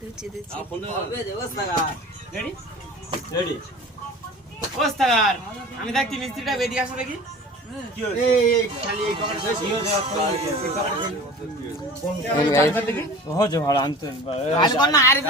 দুচি দুচি ready ওস্তাদ আমি দেখছি মিস্ত্রিটা বেরিয়ে আসে দেখি কি হচ্ছে এই খালি এই কভার ভিডিও দেওয়া হচ্ছে ভালো আনতে আরে বল না আরে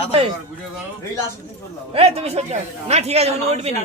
ভিডিও করো এই লাস্ট দিন করলাম এই তুমি সহ্য না ঠিক আছে উনি উঠবি না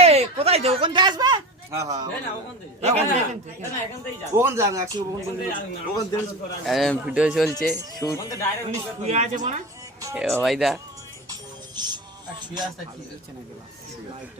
এই কোথায় যাও কোন দিয়ে আসবে হ্যাঁ হ্যাঁ না ওখান থেকে এখান থেকে যা ওখান যাবে একটু ওখান থেকে ভিডিও চলছে শুট উনি শুয়ে আছে মনে এ ভাইদা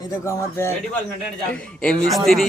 এই দেখো আমার ব্যাগ রেডি বল 100 যাবে এই মিস্ত্রি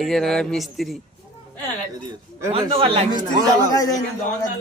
এই যে মিস্ত্রি অন্ধকার লাগছে মিস্ত্রি জামা গায়ে দেয় না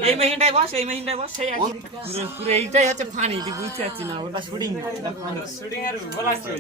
এই মেশিনটাই বস সেই একই পুরো এইটাই হচ্ছে ফানি তুই বুঝতে পারছিস না ওটা শুটিং এটা ফানি শুটিং এর বলা চল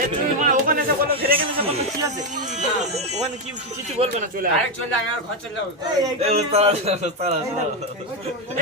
এই তুমি ওখানে এসে বলো ফিরে এখানে এসে বলো কি আছে ওখানে কি কিছু বলবে না চলে আরেক চলে যাও আর ঘর চলে যাও এই ওস্তাদ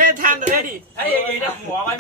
এই থাম রেডি এই এইটা আবার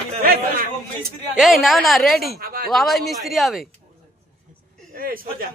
মিস্ত্রি এই নাও না রেডি ও আবার মিস্ত্রি হবে এই সোজা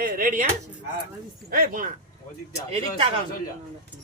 এই রেডি হ্যাঁ এই বোনা এদিক টাকা চলে যা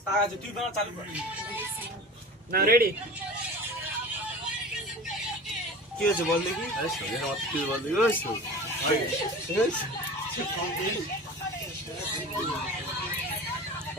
টাকা আছে তুই বানা চালু কর না রেডি কি হচ্ছে বল দেখি আরে সোজা মত কি বল দেখি ওই সো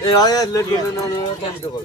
এই আয় লেট করবে না কষ্ট কর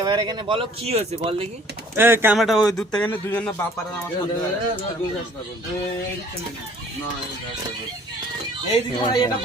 এবারে এখানে বলো কি হচ্ছে বল দেখি এই ক্যামেরাটা ওই দূর থেকে না দুজন না বাপারা আমার সাথে না এই দিকে মানে এটা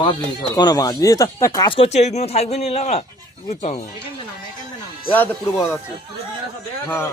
বাঁধবে কোন বাঁধ দিয়ে তা কাজ করছে এইগুলো থাকবে না লাগা বুঝতাম এখানে নাও এখানে নাও এই তো পুরো বড় আছে পুরো দিনের সব দেখা হ্যাঁ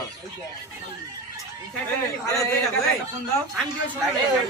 ভালো দেখা ভাই ফোন দাও আমি কি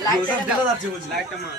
লাইটটা যাচ্ছে বলছি লাইটটা মার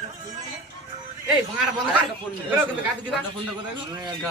এই ভাঙার বন্ধ কর বলো কিন্তু কাজ দিবা ফোন দাও কোথায়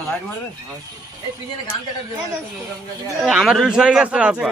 লাইট মারবে এই পিছনে গামছাটা আমার রুলস হয়ে গেছে আপা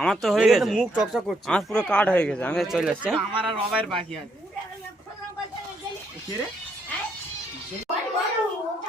আমার তো হয়ে গেছে মুখ চকচক করছে আমার পুরো কাট হয়ে গেছে আমি চলে যাচ্ছি আমার আর বাবার বাকি আছে কি রে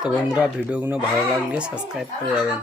তো বন্ধুরা ভিডিওগুলো ভালো লাগলে সাবস্ক্রাইব করে যাবেন।